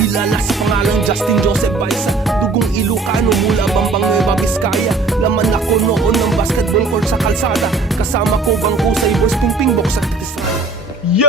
Kilala sa pangalang Justin Joseph Baisa, dugong Ilocano mula Bambang Nueva Vizcaya. Laman ako noon ng basketball court sa kalsada, kasama ko bangko sa Boys Pingpingbok sa Katisana. Yo!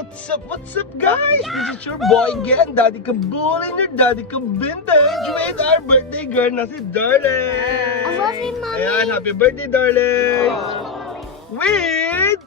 What's up guys? This is your boy again, Daddy Kabul and your Daddy Kabintage with our birthday girl na si Darling. I love you, Mommy. Ayan, happy birthday, Darling. With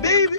baby. Baby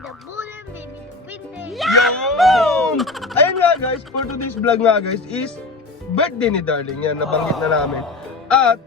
the bullet, baby the vintage. Yum! Ayun nga guys, for today's vlog nga guys is birthday ni Darling. Yan, nabanggit na namin. At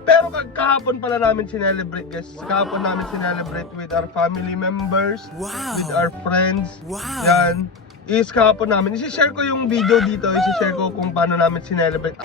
pero kahapon pala namin sinelebrate guys. Kahapon namin sinelebrate with our family members, with our friends. Yan. Is kahapon namin. Isi-share ko yung video dito. Isi-share ko kung paano namin sinelebrate.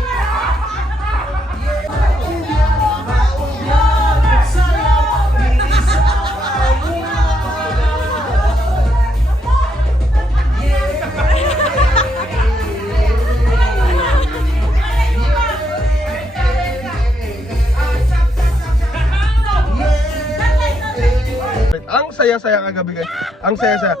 saya-saya kagabi guys. Ang saya-saya.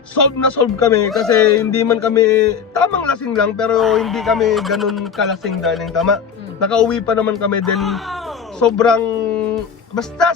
Solve na solve kami kasi hindi man kami tamang lasing lang pero hindi kami ganun kalasing darling, tama? Nakauwi pa naman kami din. Sobrang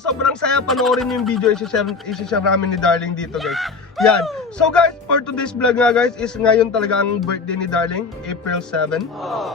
sobrang saya panoorin yung video i-share namin ni Darling dito guys. Yan. So guys, for today's vlog nga guys is ngayon talaga ang birthday ni Darling, April 7.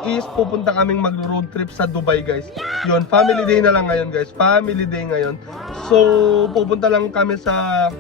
Is pupunta kaming mag-road trip sa Dubai guys. Yun, family day na lang ngayon guys. Family day ngayon. So pupunta lang kami sa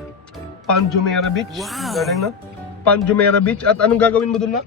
Palm Jumeirah Beach. Darling, no? Palm Jumeirah Beach. At anong gagawin mo dun na?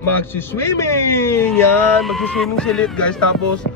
Magsiswimming! Yan, magsiswimming silit guys. Tapos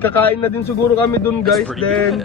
kakain na din siguro kami dun guys. Then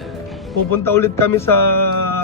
pupunta ulit kami sa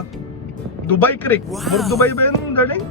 Dubai Creek. Dubai ba yun, Darling?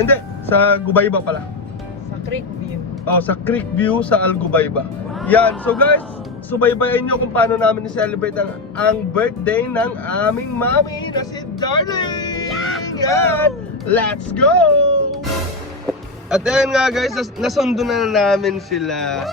Hindi, sa Gubayba pala. Sa Creek View. Oh, sa Creek View sa Al Gubayba. Yan, so guys, subaybayan nyo kung paano namin i-celebrate ang birthday ng aming mami na si Darling! Yan! Let's go! At ayan nga guys, nasundo na namin sila.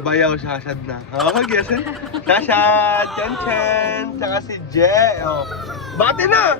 Bayaw, Shashad na. Oh, guess it? Shashad, Chan Chan, tsaka si Je. Oh. Bati na!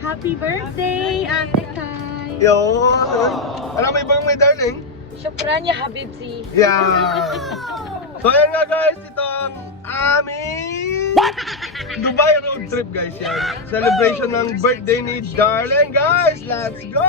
Happy birthday, Ate Kai! Yo! Alam mo ibang may Darling? Syukran ya, Habibsi. Yeah! So ayan nga guys, ito ang aming Dubai road trip guys yan. Celebration ng birthday ni Darling guys. Let's go!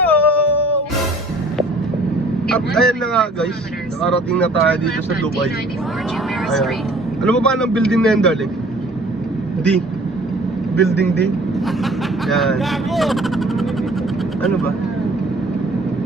At ayan na nga guys, nakarating na tayo dito sa Dubai. Ayan. Ano ba ang building na yan, Darling? D. Building D. Yan. Ano ba?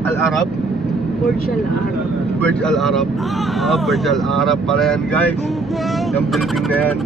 Al-Arab? Burj Al Arab. Burj Al Arab. Burj Al Arab pala yan guys. Yung building na yan.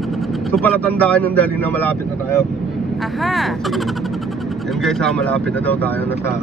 So palatandaan yung dali na malapit na tayo. Aha! Sige. Yan guys ha, malapit na daw tayo. Nasa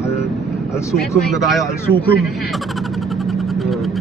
Al-Sukum na tayo. Al-Sukum. Yan.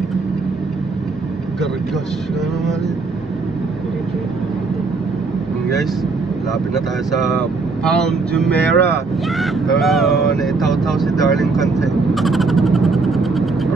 Gargas. Ano nga rin? Yan guys, malapit na tayo sa Palm Jumeirah. Naitaw-taw si Darling content.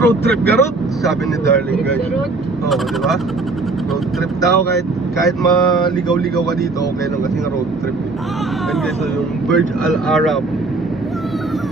Road trip garot, sabi ni Darling guys. Oo, di ba? Road trip daw kahit maligaw-ligaw ka dito, okay lang kasi nga road trip. And guys, so yung Burj Al Arab.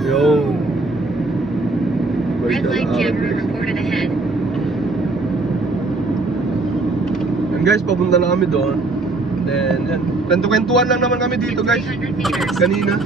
Yo. Burj Al Arab. And guys, papunta na kami doon. Then, yan. Kwento-kwentuhan lang naman kami dito guys. Kanina.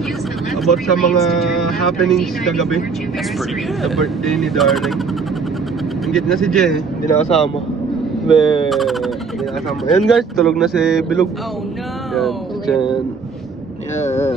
About sa mga happenings kagabi. Sa birthday ni Darling. Ingit na si Jay, hindi nakasama. Hindi nakasama. Ayan guys, tulog na si Bilog. Oh no! Yan, si Chen. Yan.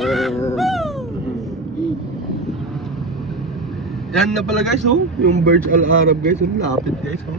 Yan na pala guys, oh. Yung Burj Al Arab guys, yung lapit guys. Oh.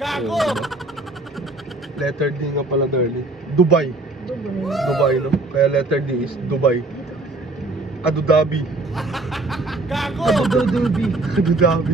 Gago! Letter D nga pala, Darling. Dubai. Dubai, no? Kaya letter D is Dubai. Abu Dhabi. Gago! Abu Dhabi.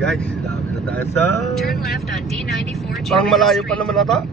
Guys, lapit na tayo sa... Turn left on D94. Parang malayo pa naman ata.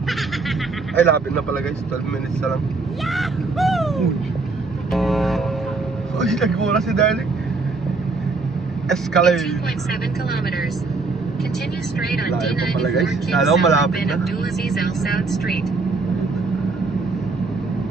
Ay, lapit na pala guys. 12 minutes na lang. Ay, nagmura si Darling. Escalade. 2.7 kilometers. Continue straight on Layo pa D94 pala, guys. King Kala ko Salman malapit bin na. Abdulaziz Al Saud Street.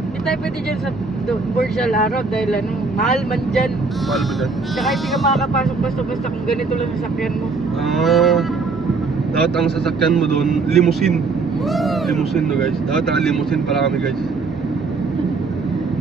Hindi tayo pwede dyan sa Burj Al Arab dahil mahal man dyan. Mahal ba dyan? Tsaka hindi ka makakapasok basta-basta kung ganito lang sasakyan mo. Dapat ang sasakyan mo doon, limousine. Limousine no guys. Dapat ang limousine pala kami guys.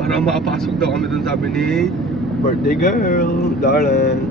Para makapasok daw kami doon, sabi ni birthday girl, Darling.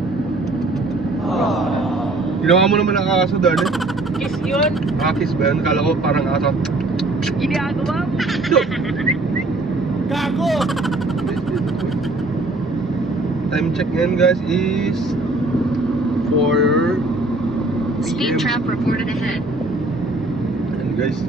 Ginawa mo naman ang aso, Darling. Kiss yun. Kiss ba yun? Kala ko parang aso. Ginagawa mo. Gago! Time check ngayon guys is 4 Speed trap reported ahead. And guys,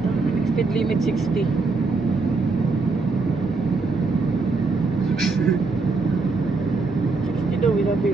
Speed limit 60. 60 daw, ilabi.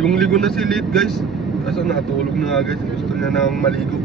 ligong-ligo na si Lit guys. Kaso natulog na nga guys. Gusto niya nang maligo.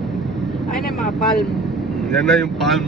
Ay na mga palm. Yan na yung palm.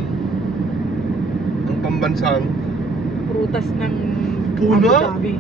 Ang pambansang Prutas ng Puno? Abu Dhabi.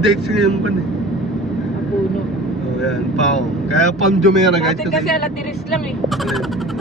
dates ngayon pa eh. Ang puno. Oh, yan, palm. Kaya Palm Jumeirah guys. Natin kasi alatiris lang eh.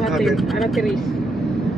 Atin. Alatiris.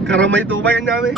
Karamay tubayan namin.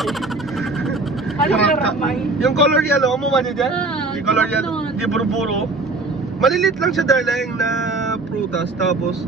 Ano karamay? Yung color yellow, mo man dyan? Ah, Yung color sarap yellow, nun. di buro-buro. Malilit lang siya darling na prutas. Tapos,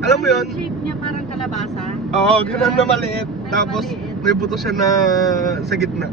alam mo yun? Yung shape niya parang kalabasa. Oo, ganun na maliit. Ay, Tapos, maliit. may buto siya na sa gitna.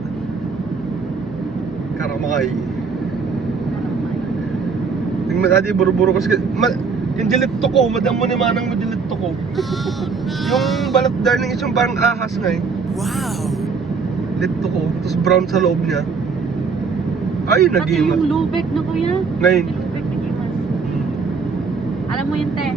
Karamay. Tingnan natin, buro-buro kasi yung dilito ko, madam mo ni Manang mo dilito ko. Yung balat darling is yung parang ahas nga eh. Wow! Lito ko, tapos brown sa loob niya. Ay, Pati nag-iimas. yung lubek na kuya. Ngayon, Yung lubek nag-imas. Alam mo yun, te?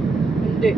Hindi.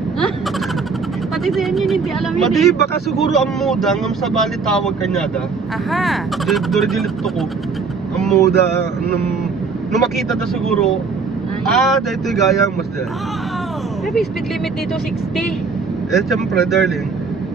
Pati sa inyo hindi alam yun madi baka siguro ang muda, ngam sa bali tawag kanyada. Aha. Dore dilito ko. Ang muda, nung makita na siguro, dito yung gayang mas dyan. Pero speed limit dito 60. Eh, siyempre, darling,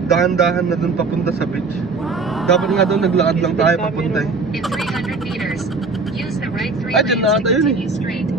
dahan-dahan na dun papunta sa beach. Dapat nga doon naglaad lang tayo papunta eh. In 300 meters, use the right 3 Ah, dyan lanes to na ata yun eh. continue straight.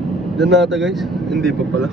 Diyan na ata guys, hindi pa pala.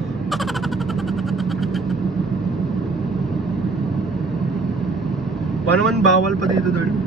Paano man bawal pa dito, darling?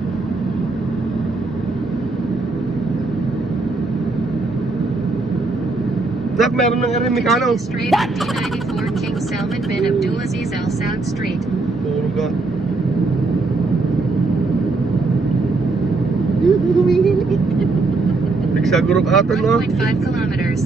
Dak, meron ng Erimicano. Continue straight on D94 King Salman bin Abdulaziz Al Saud Street. Puro ka. Bigsagurok ata no? 1.5 kilometers.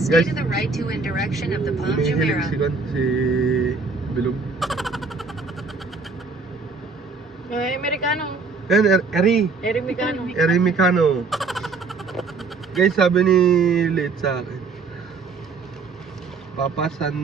Stay Guys. to the right to in direction of the Palm Humihilig Jumeirah. si Bilog. Amerikano. Yan, Erimikano. Erimicano. Guys, sabi ni Lit sa akin, Papa, san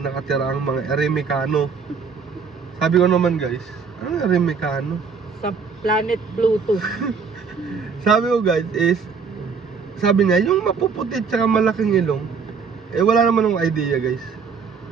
nakatira ang mga Erimicano? Sabi ko naman guys, ano Erimicano? Sa planet Pluto. Sabi ko guys is, sabi niya, yung mapuputi tsaka malaking ilong, eh wala naman ng idea guys.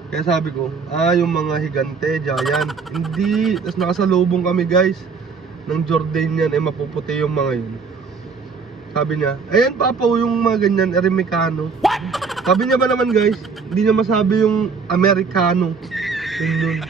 Kaya sabi ko, yung mga higante, giant. Hindi, tapos nakasalubong kami guys ng Jordanian, eh mapuputi yung mga yun. Sabi niya, ayan papa, yung mga ganyan, Erimicano. Sabi niya ba naman guys, hindi niya masabi yung Amerikano. Yun.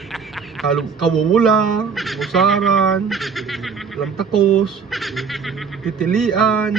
Kawawula, usaran, lantakos, titilian,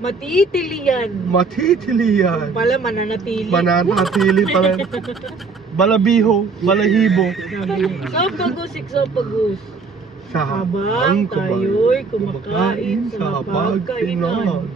Matitilian. matitilian, Pala mananatili. mananatili pala, balabiho, balahibo. Sopagus, iksopagus. Sa Habang tayo'y kumakain sa pagkainan.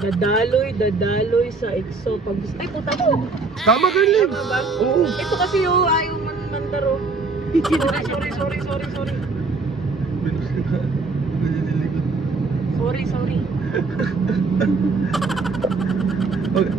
Dadaloy sa iksopagus. Ay, puta mo. Tama galing. Tama ba? Oo. Ito kasi yung ayaw mandaro. Sorry. Sorry. Okay.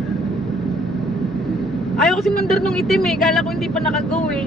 Ayaw kasi mandar nung itim eh. Kala ko hindi pa nakagaw eh.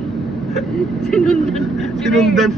Sinundan.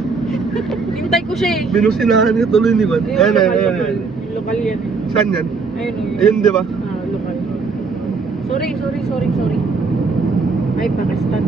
Hintay ko siya eh. Binusinahan niya tuloy ni Juan. Ayun, Ayan. Yung lokal yan eh. Saan yan? Ayun eh. Ayun, di ba? Lokal. Sorry. Ay, Pakistan.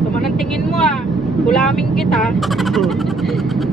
So, manang tingin mo ah. Kulaming kita.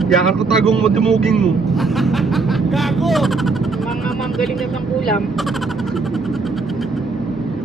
Yakar ko tagong mo, dumuging mo. Mga manggaling na ng kulam.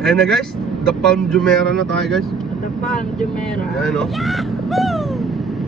Ayun na guys, the Palm Jumeirah na tayo guys. Tapan, Jumeirah. Ayan o.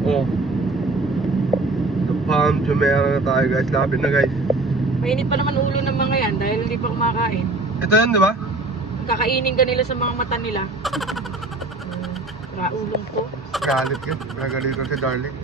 Oh. The Palm Jumeirah na tayo guys, lapit na guys. Mainit pa naman ulo ng mga yan dahil hindi pa kumakain. Ito yan, di ba? Kakainin ka nila sa mga mata nila. Ulong ko. Galit ka, gagalit ka si darling.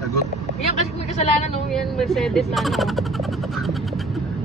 Sagot. Yan kasi may kasalanan no, yan Mercedes na ano.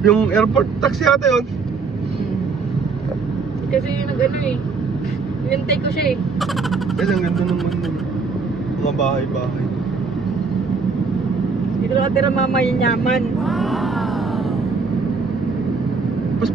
Yung airport taxi ata yun. Kasi nag-ano eh. Hinintay ko siya eh. Guys, ang ganda naman ng mga bahay-bahay. Dito nakatira mama yung yaman.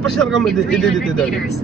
Pasyar kami In dito 300 darling. meters,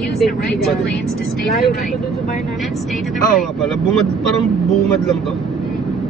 use the right 2 lanes to stay to Layo the right. dito dun sa bahay namin. Then stay to the Oo right. nga pala, bungad, parang bungad lang to.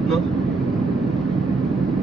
No?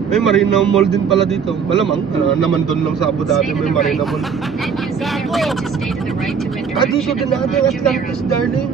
May Marina Mall din pala dito. Malamang, naman doon lang sa Abu Dhabi may Marina Mall. Then use either lane to stay to the right to in Dito direction din of the natin Palm yung Atlantis, Jumeirah. darling.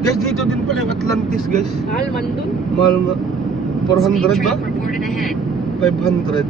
Guys, dito din pala yung Atlantis, guys. Mahal man dun. Mahal nga. Speed 400 ba? trap reported ahead. 500.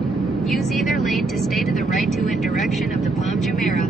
Use either lane to stay to the right to in direction of the Palm Jumeirah.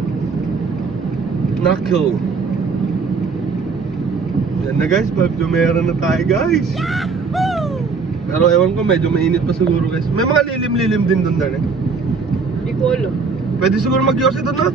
Knuckle. Yan na guys, Palmjomera na tayo guys. Pero ewan ko, medyo mainit pa siguro guys. May mga lilim-lilim din doon dali. Hindi ko alam. Pwede siguro mag-yosi doon na.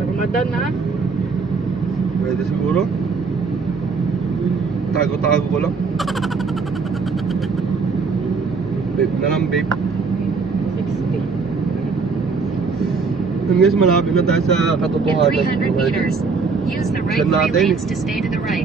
Ramadan na. Pwede siguro. Tago-tago ko lang. Babe na lang babe. 60. Yun guys, malapit na tayo sa In katotohanan. 300 meters, use the right Diyan natin. three lanes to stay to the right.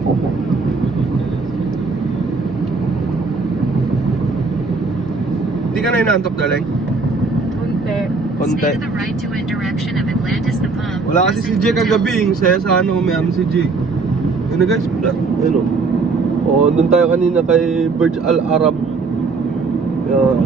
Hindi ka na inaantok daling? Konti. Konti. Stay to the right to in direction of Atlantis the Palm. Wala kasi si Jay kagabi, yung saya sana kung may ano si Jay. Yun na guys, wala. Ayun o. Oo, doon tayo kanina kay Burj Al Arab. Yan.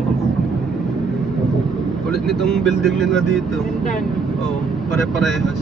Kulit nitong building nila dito. Ganda no? Oo, pare-parehas.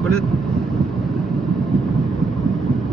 Kulit.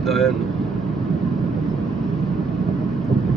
Ayan.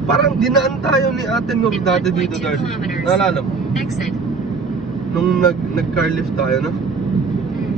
Parang dinaan tayo ni Ate Nur In dati dito 1.2 dahil. kilometers. Naalala mo? Exit. Nung nag-car lift tayo, no?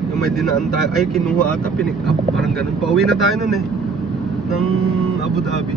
Yung may dinaan tayo, ay kinuha ata, pinick up, parang ganun. Pauwi na tayo nun eh, ng Abu Dhabi.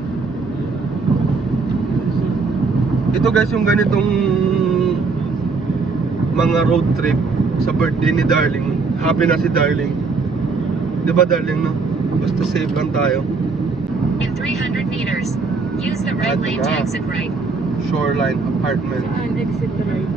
Ito guys, yung ganitong mga road trip sa birthday ni Darling. Happy na si Darling. Diba Darling, no? Basta safe lang tayo. In 300 meters, use the right Ito lane to na. exit right. Shoreline apartment. Saan exit right?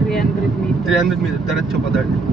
300 meters. 300 meters, diretso pa Darling.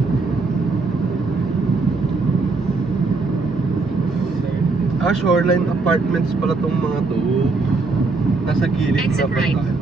Shoreline apartments pala tong mga to. Nasa gilid Exit na pala right. tayo.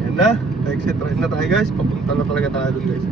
Yan na, exit right na tayo guys. Papunta na talaga tayo dun guys.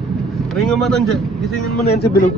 Ringo mo tan dyan, gisingin mo na yan sa bilog.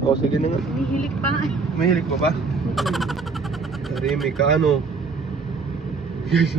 O sige na nga. Nihilik pa nga. May hilig pa ba? Erimicano. Guys,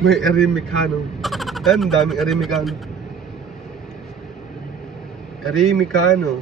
may Erimicano. Yan, daming Erimicano. Erimicano.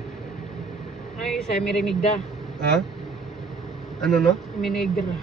Ay, sa Mirinigda. Ha? Ano no? Minigra.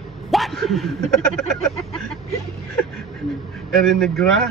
Erinigra?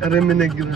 Eriminegra.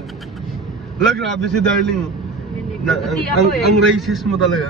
Wala, grabe si Darling. Na, Pati ang, ako eh. ang racist mo talaga.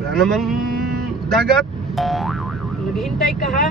Wala namang dagat. Naghihintay ka ha?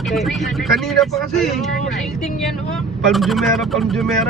In 300 Kanina meters, pa kasi. turn Oh, right. building yan oh. Palmjomera,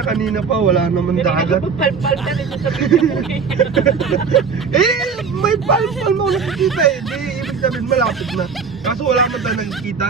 kanina pa. Wala naman Kanina ka dagat. pa palpal ka rin sa building. Eh, may palpal mo nakikita eh. Di, ibig sabihin malapit na. Kaso wala man tayo nakikita.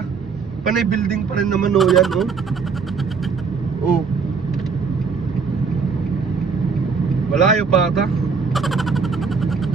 Panay building pa rin naman oh yan oh. Oh. Malayo pa ata.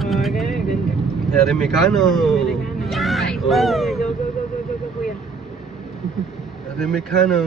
Oh, ganyan, ganda. Erimicano. Turn right. Oh. Go, go, go, go, go, go, kuya. Erimicano.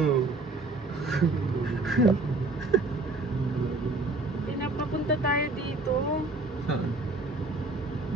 Pinapapunta tayo dito.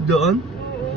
Doon? Oo.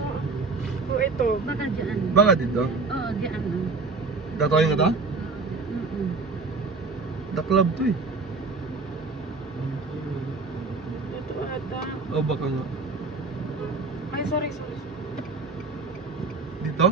O ito. Baka dyan. Baka dito? Oo, dyan. Datoy nga to? Mm-mm. The club to eh. Ito ata. O baka nga. Ay, sorry. Dito?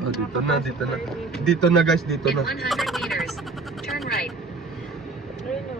Oh, dito na, dito na. Dito na guys, dito In na. 100 meters, turn right. Ayun o.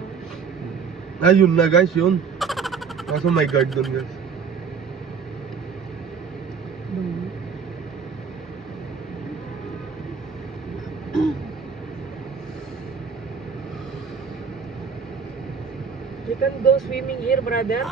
Ayun na guys, yun. Kaso may guard doon guys. You can go swimming here, brother.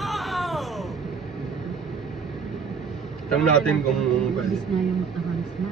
Tignan natin kung pwede. Bis na yung avance na.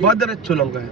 Baka diretso lang kaya.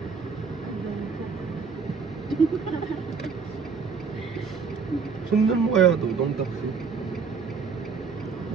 Sundan mo kaya ito, itong taxi.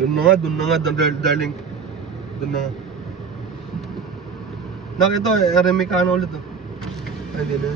Doon na nga, darling. Doon na nga. Nakita ko, Erimicano ulit oh. Ay, hindi na.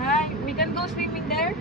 Hi, we can go swimming there?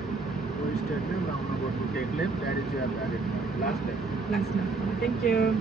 Last na. Thank you.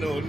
No.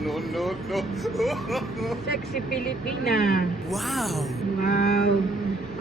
Sexy Filipina. Wow.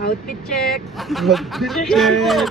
Outfit check. Check.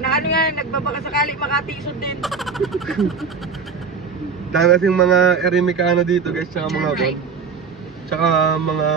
Na ano yan, nagbabaka sakali makatisod din. Dahil kasing mga Erimicano dito guys, tsaka mga Turn right. Tsaka mga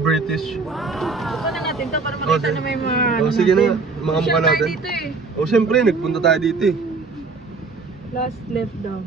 British. Buka na natin to para Oh, makita sige. na may mga Oh, sige na nga. Mga mukha Share tayo natin. dito eh. Oh, siyempre, nagpunta tayo dito eh. Last left daw.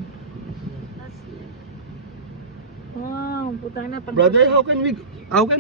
Wow, putang na pang Brother, how can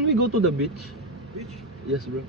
we go to the beach? Beach? Yes, bro.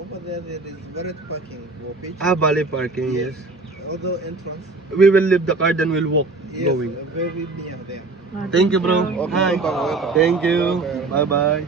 Over there is very parking for beach. Valley parking, yes. Although entrance, We will leave the car, then we'll walk yes, going. very near there. Thank you, bro. Okay, Hi. welcome. Thank you. Bye-bye.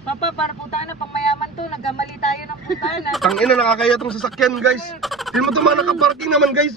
Papa, para putahan na pang mayaman to. Nagkamali tayo ng putahan na. Tangina, nakakaya tong sasakyan, guys. Tingnan mo ito mga nakaparking naman, guys.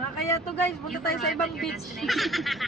Kaya to guys, punta tayo sa ibang beach.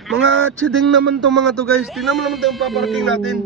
Mga chideng naman to mga to, guys. Tingnan mo naman ito yung paparking natin.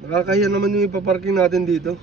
Nakakaya naman yung ipaparking natin dito.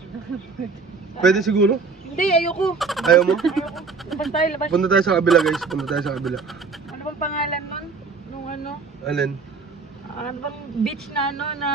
Pwede siguro? Hindi, ayoko. Ayaw mo? Ayoko. Labas tayo, labas. Punta tayo sa kabila, guys. Punta tayo sa kabila. Ano bang pangalan nun? Nung ano? Alin? Ano bang beach na ano na...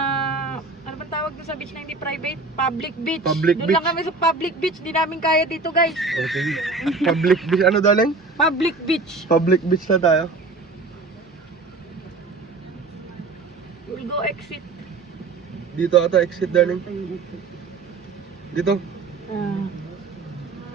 Ano bang tawag doon sa beach na hindi private? Public beach. Public Doon lang beach. kami sa public beach. Di namin kaya dito guys. Okay. Public beach. Ano, darling? Public beach. Public beach na tayo. We'll go exit. Dito ata, exit, darling. Dito.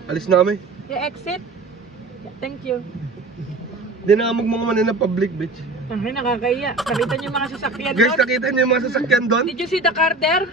Alis na kami. Yeah, exit. Yeah, thank you. Hindi na magmukha man na public beach. Ay, nakakaya. Nakita niyo yung mga sasakyan Guys, doon? nakita niyo yung mga sasakyan doon? Did you see the car there?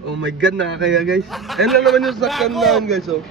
Oh my god, nakakaya, guys. Ayun lang naman yung sasakyan namin, guys. Oh.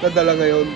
Nadala ngayon.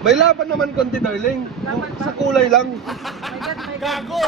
May laban naman konti, darling. Laban ba? Sa kulay lang. My God, my God. Gago!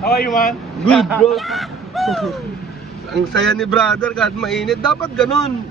How are you, man? Good, bro. Ang saya ni brother kahit mainit. Dapat ganun.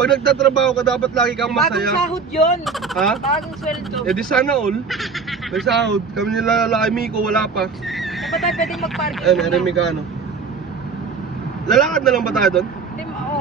Pag nagtatrabaho ka, dapat lagi kang Bagong masaya. sahod yun. Ha? Bagong sweldo. Eh di sana all. May sahod. Kami nila lalaki Miko, wala pa. Saan ba tayo pwedeng mag-parking? Ayun, Eremi ka ano. Lalakad na lang ba tayo doon? Hindi, oo.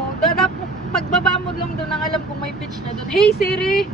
Pagbaba mo lang doon, ang alam kong may beach na doon. Hey Siri!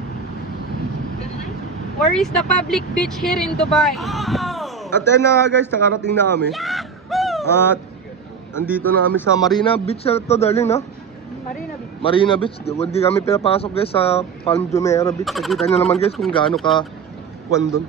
Where is the public beach here in Dubai? At ayun na nga guys, nakarating na kami. At andito na kami sa Marina Beach to, darling, no? Marina Beach. Marina Beach. Hindi kami pinapasok guys sa Palm Jumeirah Beach. Nakita nyo naman guys kung gaano ka kwan doon.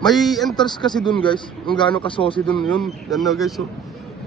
May entrance kasi doon guys. Kung gaano ka saucy doon yun. Yan na guys, oh.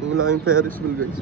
Yung laking Ferris wheel guys.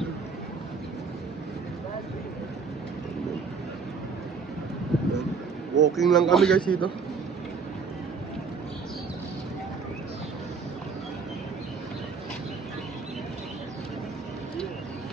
Yan. Walking lang kami guys dito.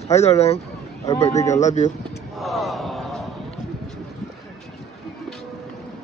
Hi darling. Happy birthday girl. Love you.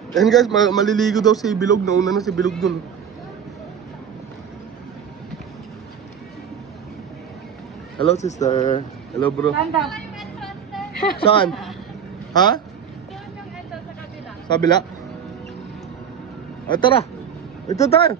Ayan guys, maliligo daw si Bilog. Nauna na si Bilog dun. Hello sister. Hello bro. Ganda. Saan? Ha? Sa kabila. Tara. Ito tayo.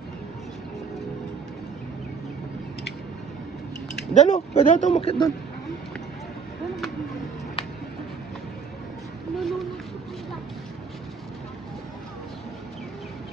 Diyan o. Pwede ito umakit doon.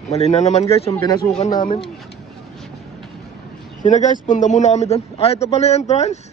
Mali na naman guys yung pinasukan namin. Sina guys, punta muna kami doon. Ito pala yung entrance.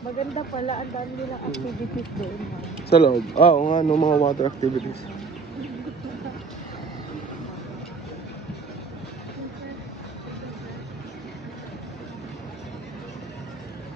Maganda pala, ang dami nilang activities doon. Sa loob. Oo nga, no, mga water activities.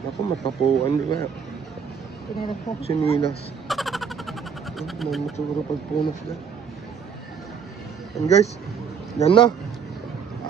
Naku, matapuan di kaya. Sinilas. May matsuro pagpunas ka. And guys, yan na.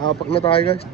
Apak na tayo guys.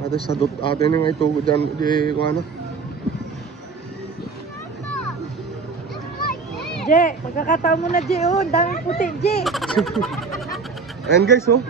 Ate sa dot atin yung itugo dyan. Di ko ano. Je, pagkakataon mo na Je, oh, ang daming puti, Je. Ayan guys, oh.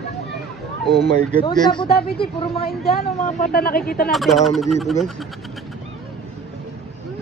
Oh my god Doon guys. sa Abu Dhabi, Je, puro mga Indiano, mga pata nakikita natin. Dami dito guys.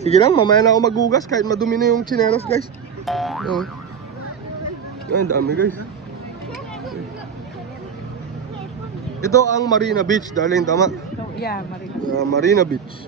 Sige lang, mamaya na ako magugas kahit madumi na yung tsinelas guys. Oh. Ayan, dami guys. Ito ang Marina Beach, darling, tama? So, yeah, Marina. Marina Beach.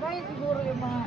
Bayan siguro yung mga...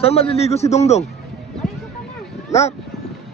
Saan maliligo si Dongdong? Nak!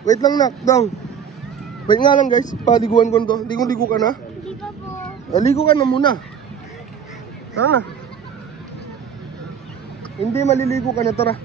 Wait lang nak, Dong. Wait nga lang guys, paliguan ko to. Ligo ka na? Hindi pa po. Ligo ka na muna. Tara na. Hindi, maliligo ka na, tara.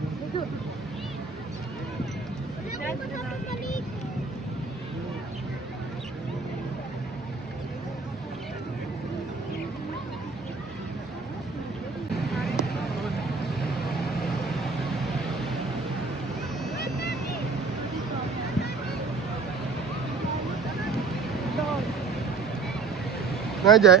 Nga, Jay?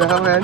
Yakan?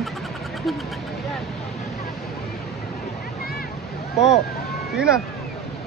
Po, sige na.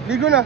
Ligo na.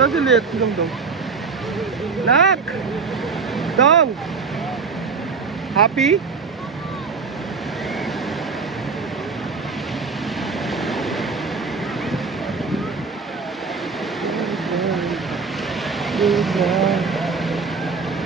Saan si Liet? Dong. Nak! Dong! Happy?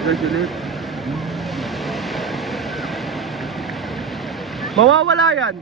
There's si Liet. Mawawala yan.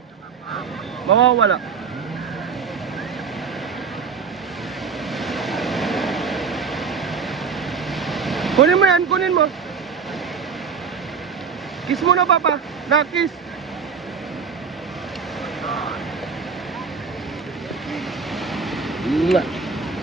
Mawawala. Kunin mo yan, kunin mo. Kiss mo na, Papa. Na, kiss.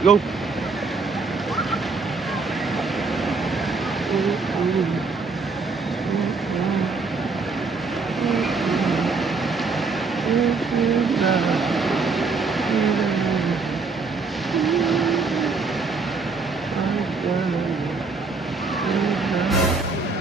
Go.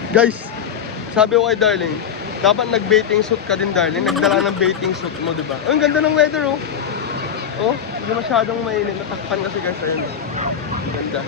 Guys, sabi ko kay Darling, dapat nag-baiting suit ka din, Darling. Nagdala ng baiting suit mo, di ba? Oh, ang ganda ng weather, oh. Oh, hindi masyadong mainit. Natakpan kasi guys, ayun. Ang ganda.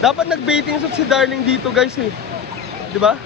Dapat nag-baiting suit si Darling dito, guys, eh. Di ba?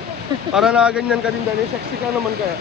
Para nakaganyan ka din, Darling. Sexy ka naman kaya.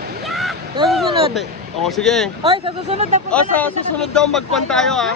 Sa susunod. Okay. Oh, sige. Oy, sa susunod na punta Oh, sa susunod daw magkwan tayo, ah.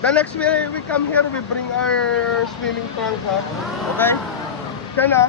The next we come here, we bring our swimming trunks, ha? Okay? Siya na.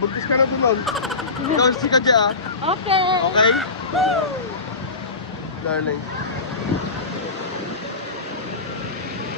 Buntis ka na doon. Ikaw si Kadya, ah. Okay. Okay? Darling.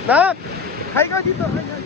Nak! Hi ka dito. Hi, hi.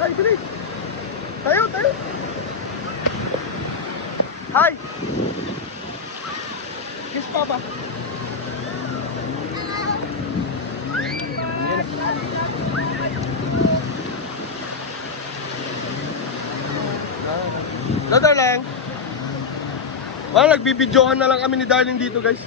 Hi, dali. Tayo. Hi. Kiss Papa. No, Darling. Wala, nagbibidyohan na lang kami ni Darling dito, guys.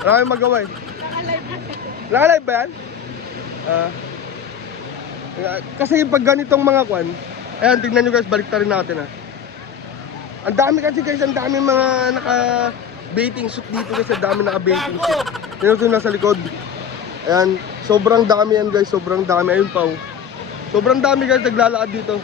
Maraming magawa eh. Naka-live ba yan? Kasi pag ganitong mga kwan, ayan, tignan nyo guys, balik rin natin, ha. Ang dami kasi guys, ang dami mga naka-baiting suit dito guys, ang dami naka-baiting suit. Yun yung nasa likod. Ayan, sobrang dami yan guys, sobrang dami. Ayun pa, oh. Sobrang dami guys, naglalakad dito.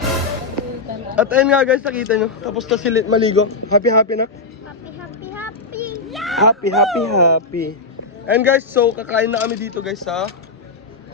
At ayun nga guys, nakita nyo, tapos na silit maligo. Happy na? Happy. And guys, so kakain na kami dito guys sa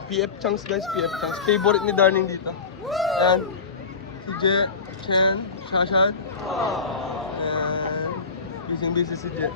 PF Chunks guys, PF Chunks. Favorite ni Darling dito. Ayan, si Je, Chen, Shashan. Ayan, busy si Je.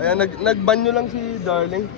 Ayan, nagbanyo lang si Darling.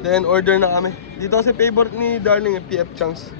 Then order na kami. Dito kasi favorite ni Darling PF Chunks.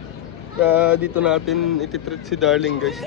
Kaya dito natin ititreat si Darling guys.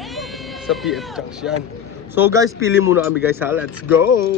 Sa PF Chunks yan. So guys, pili muna kami guys ha. Let's go!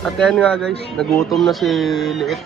At yan nga guys, nagutom na si Liit.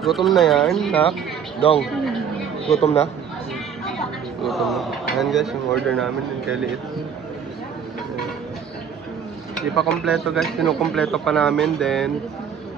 Gutom na yan, nak. Dong. Gutom na? Gutom na. Ayan guys, yung order namin din kay Liit. Hindi pa kompleto guys, kinukompleto pa namin. Then,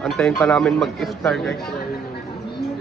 antayin pa namin mag-iftar guys.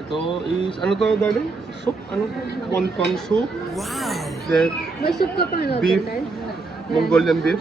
Ito is, ano to darling? Soup? Ano to? Wonton soup. Wow! Then, May soup ka pa na, beef. Tay? Mongolian beef.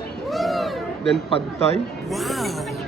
Then, pad thai. Wow!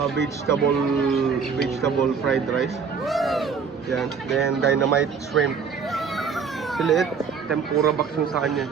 Vegetable fried rice. Yan. Then, dynamite shrimp. Siliit. Tempura box yung sa kanya.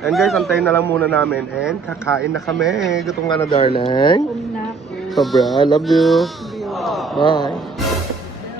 And guys, antayin na lang muna namin. And kakain na kami. Gutom ka na, darling. Sobra. Love you. Bye.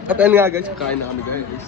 At ayun nga guys, kakain na kami guys.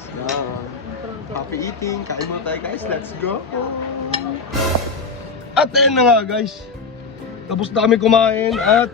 Happy eating. Kain muna tayo guys. Let's go. At ayun na nga guys. Tapos na kami kumain at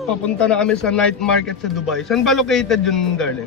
papunta na kami sa night market sa Dubai. Saan ba located yun, darling?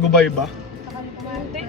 Dubai ba?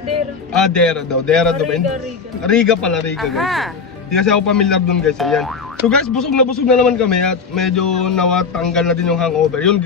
Dera. Ah, Dera daw. Dera Dubai. Riga. Riga pala, Riga guys. Hindi kasi ako familiar dun guys. Ayan. So guys, busog na naman kami at medyo nawatanggal na din yung hangover. Yun,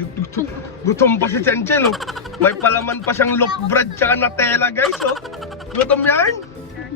gutom pa si Chenchen, oh. May palaman pa siyang loaf bread tsaka Nutella guys, oh. Gutom yan.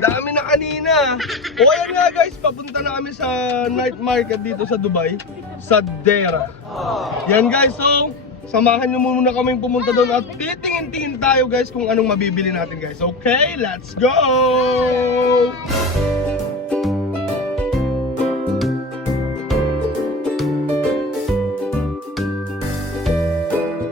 Dami na kanina. O ayan nga guys, papunta na kami sa night market dito sa Dubai. Sa Dera. Yan guys, so samahan nyo muna kami pumunta doon at titingin-tingin tayo guys kung anong mabibili natin guys. Okay, let's go!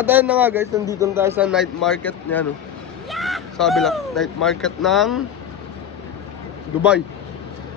At ayun na nga guys, nandito na tayo sa night market niya, no? Sabi lang, night market ng Dubai.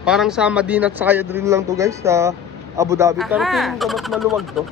Parang sa Madinah at Sayed rin lang to guys, sa Abu Dhabi. Pero feeling ko mas maluwag to.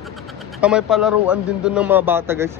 May palaruan din dun ng mga bata guys.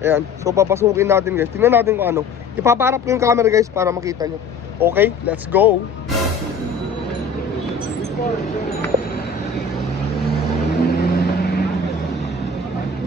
Ayan, so papasukin natin guys. Tingnan natin kung ano. Ipaparap ko yung camera guys para makita nyo. Okay, let's go!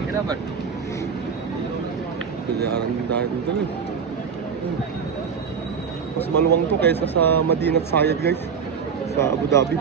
Kinabar? Piliharan din tayo dito eh. Mas maluwang to kaysa sa Madinah at Sayed guys. Sa Abu Dhabi.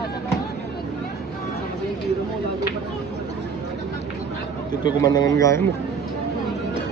Ito kumandangan gaya mo.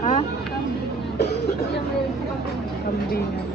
Ha? Kambingan.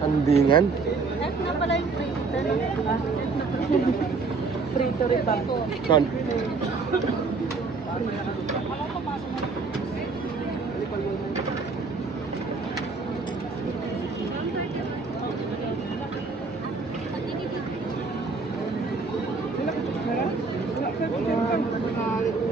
Andingan. Na pala yung prito. Prito rin pa. Saan?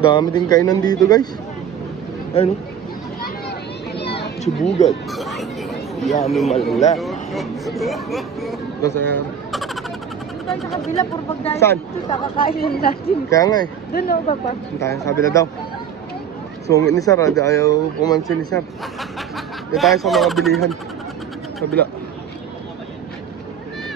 Dami din kainan dito guys. Ano? Subugat. Yummy malala. Basta Doon tayo sa kabila, puro pagdahil Saan? dito, kakakain natin. kaya nga eh. Doon o, papa. Tayo sabi na daw. Sungit ni Sir, ayaw pumansin ni Sir. Doon tayo sa mga bilihan. Kabila.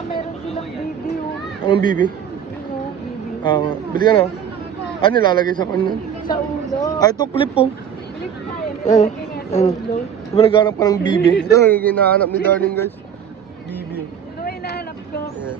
Meron silang baby o. Anong bibi? Ano, baby. Bili ka na. Ano nilalagay sa kanya? Sa ulo. Ito clip po. Clip tayo. Ano? Lagay nga sa Ano? ulo. Diba naghanap ka ng bibi? Ito nagiging hinahanap ni Darling guys. Bibi. Ano ba hinahanap ko? Ayan.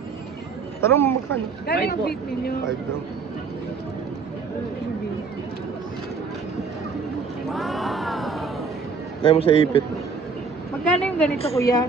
Tanong mo magkano? Gano'n yung beat ninyo? 5 daw. Baby. Lagay mo sa ipit. Magkano yung ganito, kuya?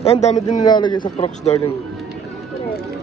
Ang dami din nilalagay sa Crocs, Darling.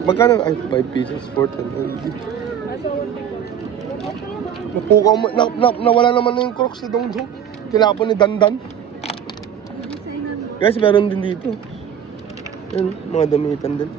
Magkano? Ay, 5 pieces, 4 and Nasa unti ko. Napukaw mo, nawala naman na yung Crocs ni Dong Dong. Kinapon ni Dandan. Guys, meron din dito. Ayan, mga damitan din.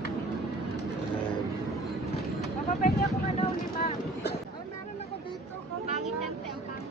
Mapapenya ko nga daw, 5. Oh, meron ako dito. Pangit ang tempang.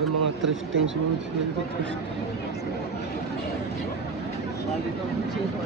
Yung mga thrifting siguro sila dito.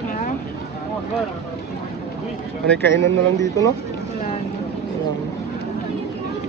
Ha? Ano, kainan na lang dito, no? Wala na. Ayan.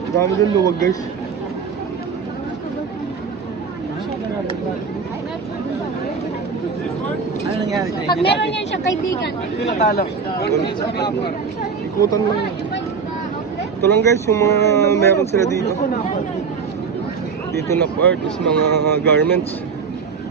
Dami din luwag, guys. Pag meron yan siyang kaibigan. Ikutan lang. Ito lang guys, yung mga meron sila dito. Dito na part is mga garments.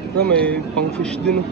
Ito, may pang fish din, oh.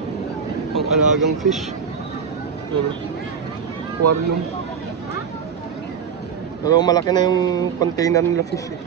Pang alagang fish. Ito, aquarium. Pero malaki na yung container nila fish, eh.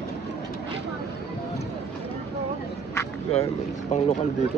Garments, pang lokal dito.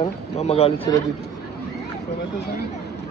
Ano? Mamagalit sila dito.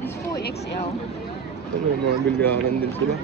It's 4XL. Ito, may mga bilyaran din sila.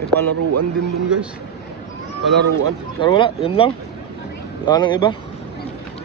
May palaruan din dun, guys. Palaruan. Pero wala, yun lang. Wala nang iba.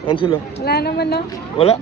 Ano sila? Wala naman, no? Wala.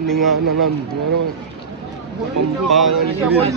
Hindi nga na lang. Ano? Pampangan grill.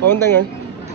Kaunti nga.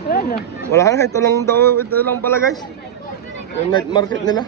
Wala na. Wala na. Ito lang daw. Ito lang pala, guys. Yung night market nila.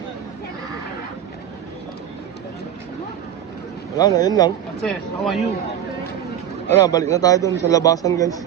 Wala na. Yun lang. How are you? Ano, balik na tayo dun sa labasan, guys.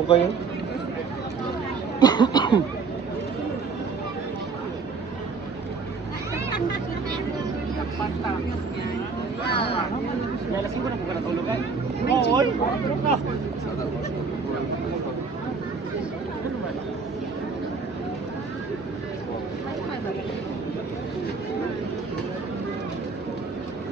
Okay yun?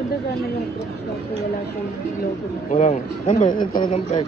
Ganda sana yung Crocs kasi wala siyang logo na. Wala nga. Saan ba? Yan talagang peg.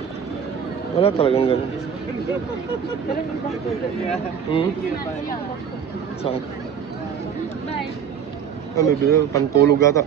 Wala talagang ganun. Pero yung ibang kulay. Saan? Bye. Ah, may bilo. Pantulog ata.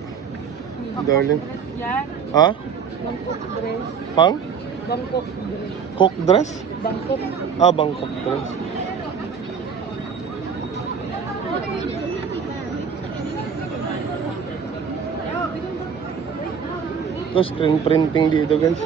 Darling. Yan. Ha? Bangkok dress. Pang? Bangkok dress. Cook dress? Bangkok. Ah, Bangkok dress. Ito, screen printing dito, guys.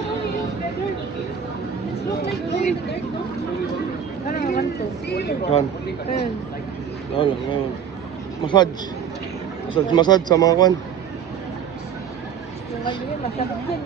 Ano naman to? Yan. Ayan. Wala, ngayon. Massage. Massage sa mga kwan. Yung ano yun, masakit yan.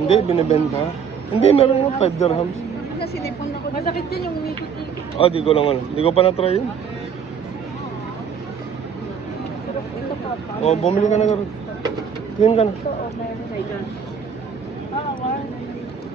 Hindi, binibenta. Hindi, meron nga 5 dirhams. Kasi tipon ako. Masakit yan yung umikot-ikot. Ah, di ko lang ano. Di ko pa na-try yun. Ito pa. Oh, bumili ka na karon. Tingin ka na. Ito, oh, meron na dyan. Awan.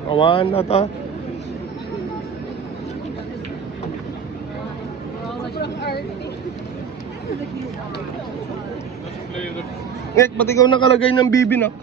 Awan ata. Sobrang arty. Ngek, ba't ikaw nakalagay ng bibinak?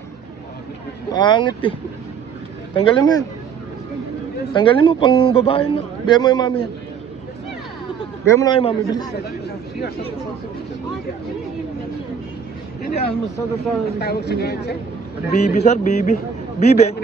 Pangit eh. Tanggalin mo yan. Tanggalin mo pang babae na. Bigyan mo yung mami yan. Bigyan mo na kay mami, bilis. Bibi sir, bibi. Bibi.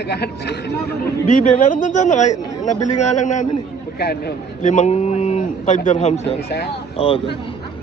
Bibi, meron doon sir. Nabili nga lang namin eh. Magkano? 5 dirhams sir. Isa? Oo, sir.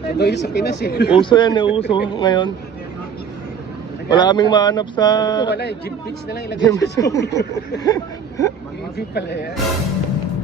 Ito yung sa Pinas eh. Uso yan eh, uso ngayon. Wala kaming mahanap sa... Wala eh, gym pitch na lang ilagay sa Mga pala yan.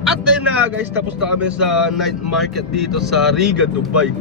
At then na guys, tapos na kami sa night market dito sa Riga, Dubai.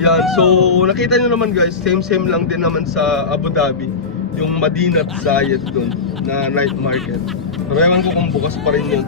Yan, so nakita nyo naman guys, same lang din naman sa Abu Dhabi. Yung Madinat Zayed dun na night market. Pero ewan ko kung bukas pa rin yun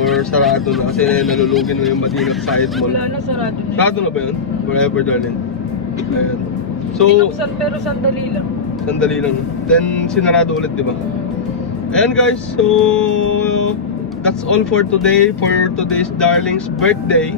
or sarado na kasi nalulugin na yung Madinat Zayed Mall. Wala na, sarado na. Sarado na ba yun? Forever darling. Ayan. So, Binuksan pero sandali lang. sandali lang. Then sinarado ulit, di ba? Ayan guys, so that's all for today, for today's darling's birthday.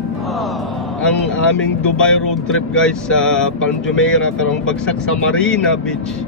Ang aming Dubai road trip guys sa Palm Jumeirah, pero ang bagsak sa Marina Beach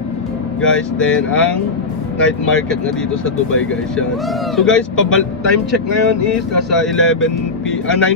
guys. Then ang night market na dito sa Dubai guys. Yan. So guys, time check ngayon is nasa 9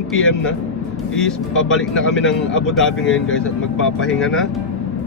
PM na. Is pabalik na kami ng Abu Dhabi ngayon guys at magpapahinga na.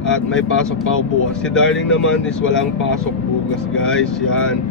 At may pasok pa ako bukas. Si Darling naman is walang pasok bukas guys. Yan.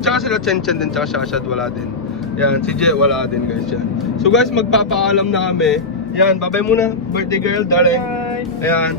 Tsaka sila Chen din, tsaka Shashad wala din. Yan, si Jay wala din guys yan. So guys, magpapaalam na kami. Yan, bye-bye muna. Birthday girl, Darling. Bye. Ayan.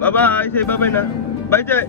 Bye-bye. Say bye-bye na. Bye, Jay.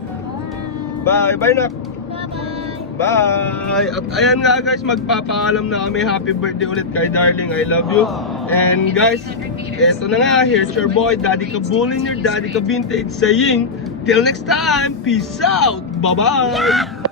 Bye. Bye na. Bye-bye. Bye! At ayan nga guys, magpapaalam na kami. Happy birthday ulit kay Darling. I love you. And guys, eto na nga. Here's your boy, Daddy Kabulin, your Daddy Ka Vintage saying, till next time, peace out! Bye-bye!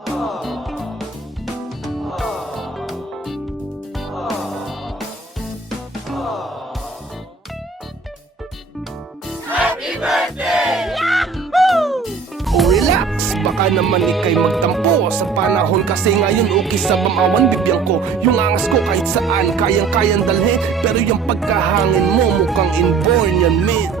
O relax, baka naman ikay magtampo. Sa panahon kasi ngayon okay sa bamawan bibiyang ko. Yung angas ko kahit saan, kayang-kayang dalhin. Pero yung pagkahangin mo mukhang inborn yan, mate.